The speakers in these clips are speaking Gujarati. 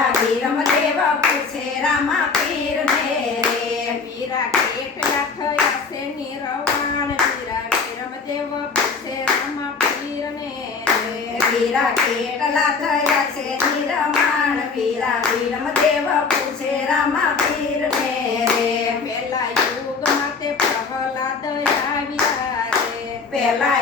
વીરા વીરમદેવ પૂછે રામા પીરને રે વીરા કેટલા થયા છે નિર્વાણ વીરા વીરમદેવ પૂછે રામા પીરને રે વીરા કેટલા થયા છે નિર્વાણ વીરા વીરમદેવ પૂછે રામા પીરને રે પેલા યુગમાં તે પ્રહલાદ આવ્યા રે પેલા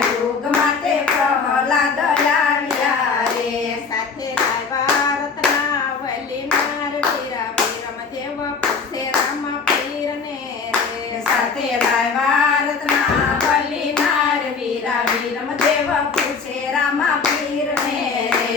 યુગમાં તે પ્રહલાદ આવ્યા રે સાથે લાવ્યા રત્નાવલી નાર વીરા વીરમદેવ પૂછે રામા પીરને રે સાથે લાવ્યા રત્નાવલી નાર વીરા વીરમદેવ પૂછે રામા પીરને રે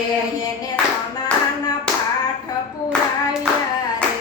એને સોનાના પાઠ પુરાવ્યા રે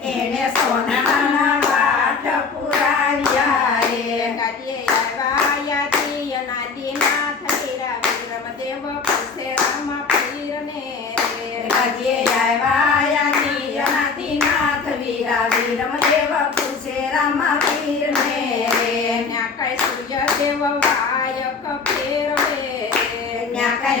એને સોનાના પાઠ પુરાવ્યા રે ગાદીએ આવ્યા દિયના દીનાથ વીરા વીરમદેવ પૂછે રામા પીરને રે ગાદીએ આવ્યા દિનાથ વીરા વીરમદેવ પૂછે રામા પીરને રે ન્યા કઈ સૂર્યદેવ વાયક ફેરવે રે ન્યા કઈ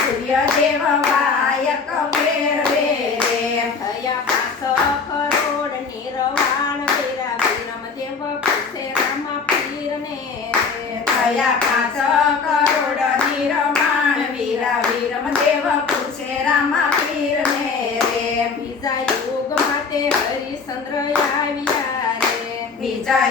સૂર્યદેવ વાયક ફેરવે રે થયા 5 કરોડ નિર્વાણ વીરા વીરમદેવ પૂછે રામા પીરને રે થયા 5 કરોડ નિર્માણ વીરા વીરમદેવ પૂછે રામા પીરને રે બીજા યુગમાં તે હરિશ્ચંદ્ર આવ્યા રે બીજા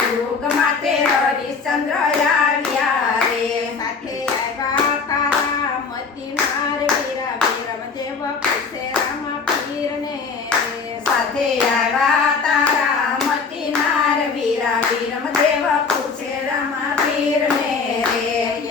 યુગમાં તે હરિશ્ચંદ્ર આવ્યા રે સાથે આવ્યા તારામતી નાર વીરા વીરમદેવ પૂછે રામા પીરને રે સાથે આવ્યા તારામતી નાર વીરા વીરમદેવ પૂછે રામા પીરને રે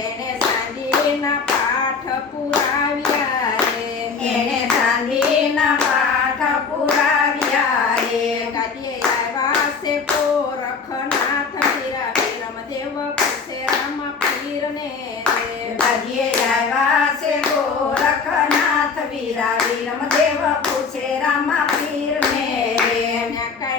એને ચાંદીના પાઠ પુરાવ્યા રે એને ચાંદીના પાઠ પુરાવ્યા રે ગાદીએ આવ્યા છે ગોરખનાથ વીરા વીરમદેવ પૂછે રામા પીરને રે ગાદીએ આવ્યા છે ગોરખનાથ વીરા વીરમદેવ પૂછે રામા પીરને રે ન્યા કઈ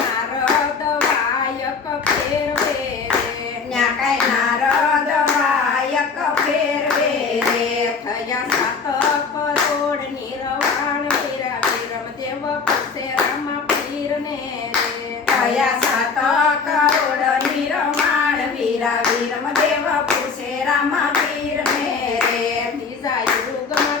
નારદ વાયક ફેરવે રે ન્યા કઈ નારદ વાયક ફેરવે રે થયા 7 કરોડ નિર્વાણ વીરા વીરમદેવ પૂછે રામા પીરને રે થયા 7 કરોડ નિર્માણ વીરા વીરમદેવ પૂછે રામા પીરને રે ત્રીજા યુગમાં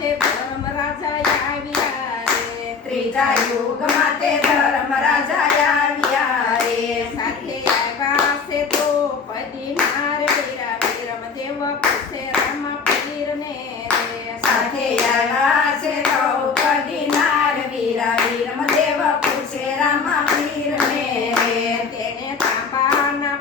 તે ધર્મરાજા આવ્યા રે ત્રીજા યુગમાં તે ધર્મરાજા આવ્યા રે સાથે આવ્યા છે દ્રૌપદી નાર વીરા વીરમદેવ પૂછે રામા પીરને રે સાથે આવ્યા છે દ્રૌપદી નાર વીરા વીરમદેવ પૂછે રામા પીરને રે તેને તાંબાના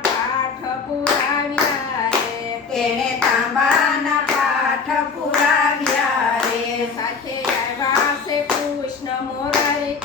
પાઠ પુરાવ્યા રે તેને તાંબાના પાઠ પુરાવ્યા રે સાથે આવ્યા છે કૃષ્ણ મોરારી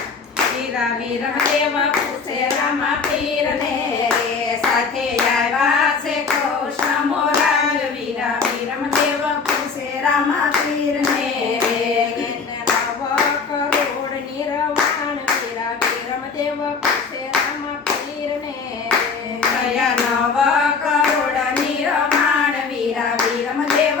વીરા વીરમદેવ પૂછે રામા પીરને રે સાથે આવ્યા છે કૃષ્ણ મોરાર વીરા વીરમદેવ પૂછે રામા પીરને રે એને 9 કરોડ નિર્વાણ વીરા વીરમદેવ પૂછે રામા પીરને રે થયા 9 કરોડ નિર્માણ વીરા વીરમદેવ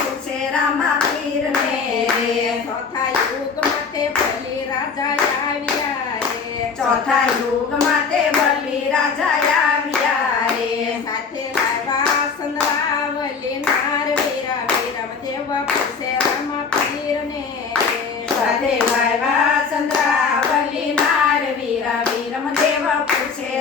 પૂછે રામા પીરને રે ચોથા યુગમાં તે બલિ રાજા આવ્યા રે ચોથા યુગમાં તે બલિ રાજા આવ્યા રે સાથે લાવ્યા ચંદ્રાવલી નાર વીરા વીરમદેવ પૂછે રામા પીરને રે સાથે લાવ્યા ચંદ્રાવલી નાર વીરા વીરમદેવ પૂછે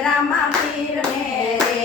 રામા પીરને રે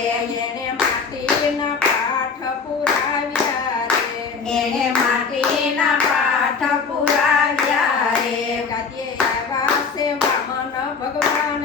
એને માટીના પાઠ પુરાવ્યા રે એને માટીના પાઠ પુરાવ્યા રે ગાદીએ આવ્યા છે વામન ભગવાન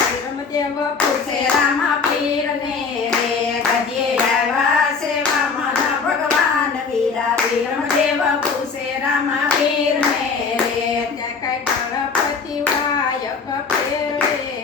વીરમદેવ પૂછે રામા પીરને રે ગદીએ આવ્યા છે વામન ભગવાન વીરા વીરમદેવ પૂછે રામા પીરને રે ત્યાં કઈ ગણપતિ વાયક ફેરવે રે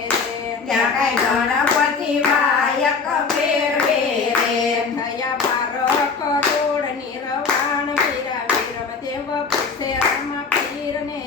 ત્યાં કઈ ગણપતિ વાયક ફેરવે રે થયા 12 કરોડ નિર્વાણ વીરા વીરમદેવ પૂછે રામા પીરને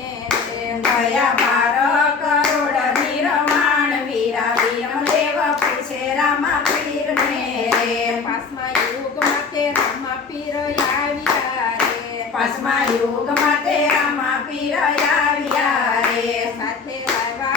રે થયા 12 કરોડ નિર્માણ વીરા વીરમદેવ પૂછે રામા પીરને રે 5મા યુગમાં તે રામા પીર આવ્યા રે 5મા યુગમાં તે રામા પીર આવ્યા રે સાથે આવ્યા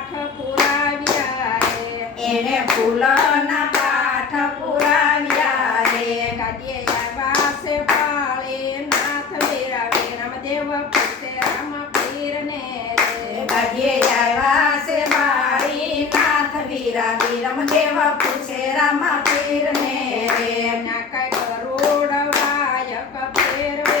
ફેરવે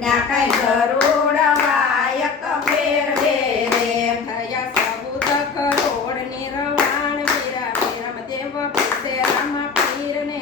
ન્યા કઈ ગરુડ વાયક ફેરવે રે થયા સબુદ કરોડ નિર્વાણ વીરા વીરમદેવ પૂછે રામા પીરને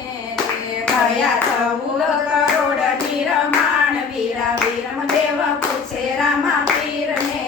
થયા 14 કરોડ નિરમાણ વીરા વીરમદેવ પૂછે રામા પીરને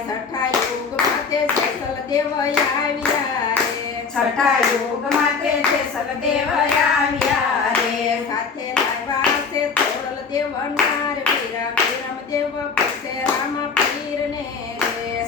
છઠ્ઠા યુગમાં તે જેસલ દેવ આવ્યા રે છઠ્ઠા યુગમાં તે જેસલ દેવ આવ્યા રે સાથે લાવ્યા છે તોરલ દેવ નાર વીરા વીરમદેવ પૂછે રામા પીરને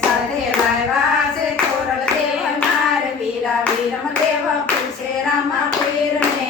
સાથે લાવ્યા છે તોરલ દેવ નાર વીરા વીરમદેવ પૂછે રામા પીરને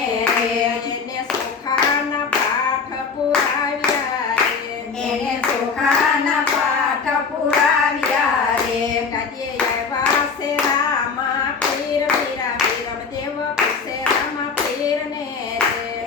એને સુખાના પાઠ પુરાવ્યા રે એને ચોખાના પાઠ પુરાવ્યા રે કાજે આવ્યા છે રામા પીર વીરા વીરમદેવ પૂછે રામા પીરને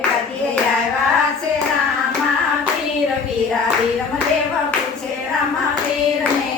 કદીએ આવ્યા છે રામા પીર વીરા વીરમદેવ પૂછે રામા પીરને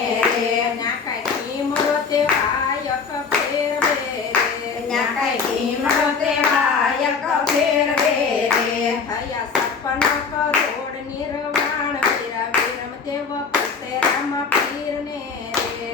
ના કઈ કિમરો તે વાયક ફેરવે ન્યા કઈ ભીમડો તે વાયક ફેરવે રે થયા 56 કરોડ નિર્વાણ વીરા વીરમદેવ પૂછે રામા પીરને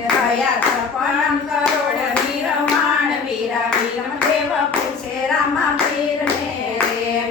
થયા 56 કરોડ નિરમાણ વીરા વીરમદેવ પૂછે રામા પીરને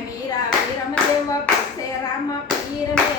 વીરા વીરમદેવ પૂછે રામા પીરને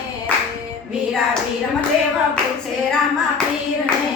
વીરા વીરમદેવ પૂછે રામા પીરને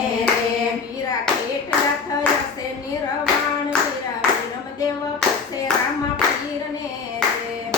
વીરા કેટલા થયા છે નિર્વાણ વીરા વીરમદેવ પૂછે રામા પીરને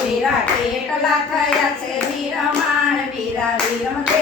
વીરા કેટલા થયા છે નિરમાણ વીરા વીરમદેવ